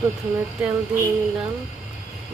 প্রথমে তেল দিয়ে নিলাম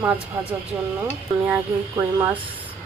মাছ ভাজার জন্য। আমি আগে কই মাছ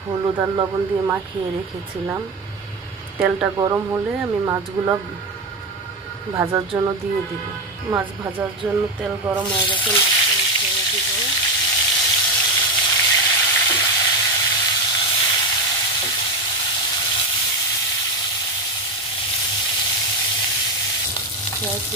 হলুদ আর লবণ দিয়ে মাখিয়ে রেখেছিলাম। তেলটা গরম হলে আমি মাছগুলো ভাজার জন্য দিয়ে দিব। মাছ ভাজার জন্য তেল গরম হয়ে গেছে, মাছটা ছেড়ে দিব।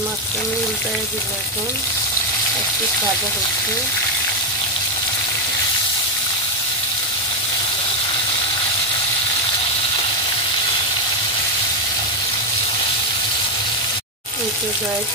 মাছটা আমি উল্টায় দিব। এখন একটু ভাজা হচ্ছে।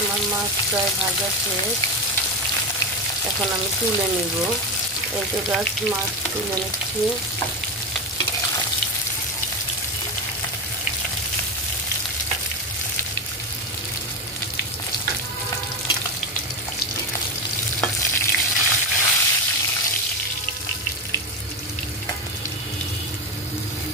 আমার মাছ প্রায় ভাজা শেষ। এখন আমি তুলে নিব। এই তো গাছ মাছ তুলে নিচ্ছি।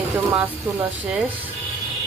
এই তো মাছ তোলা শেষ।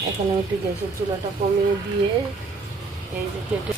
এখন আমি একটু গ্যাসের চুলাটা কমিয়ে দিয়ে এই যে কেটে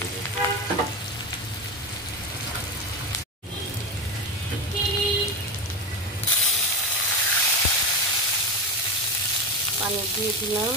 পানি দিয়ে দিলাম।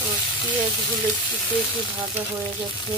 আমার পেঁয়াজগুলো একটু বেশি ভাজা হয়ে গেছে।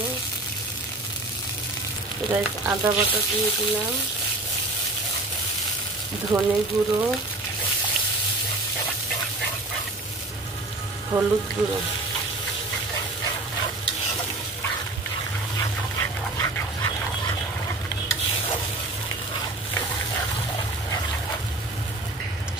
আদা বাটা দিয়ে দিলাম, ধনে গুঁড়ো, হলুদ গুঁড়ো,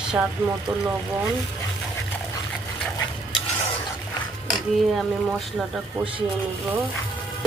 স্বাদ মতো লবণ দিয়ে আমি মশলাটা কষিয়ে নিব।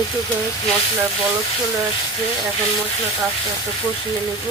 একটু মশলার বলক চলে আসছে। এখন মশলাটা আস্তে আস্তে কষিয়ে নিব।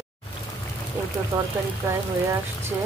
এই তো তরকারি প্রায় হয়ে আসছে।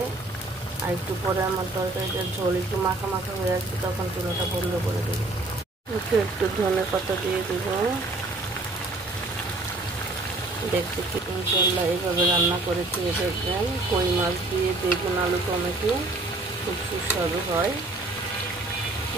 আর একটু পরে আমার তরকারিটা ঝোল একটু মাখা মাখা হয়ে আসছে, তখন চুলাটা বন্ধ করে দেব। একটু ধনে পাতা দিয়ে দেব। দেখতে কি ইনশাল্লাহ এইভাবে রান্না করে খেয়ে দেখবেন। কই মাছ দিয়ে বেগুন আলু টমেটো খুব সুস্বাদু হয়।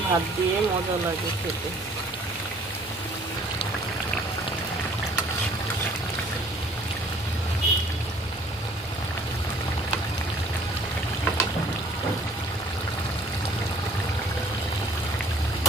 ভাত দিয়ে মজা লাগে খেতে।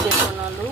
বেগুন আলু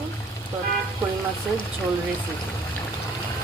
কই মাছের ঝোল রেসিপি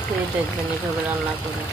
খেয়ে দেখবেন এভাবে রান্না করে।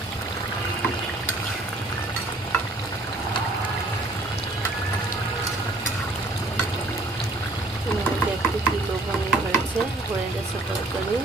দেখতে কি লোভনীয় হয়েছে, হয়ে গেছে তরকারি।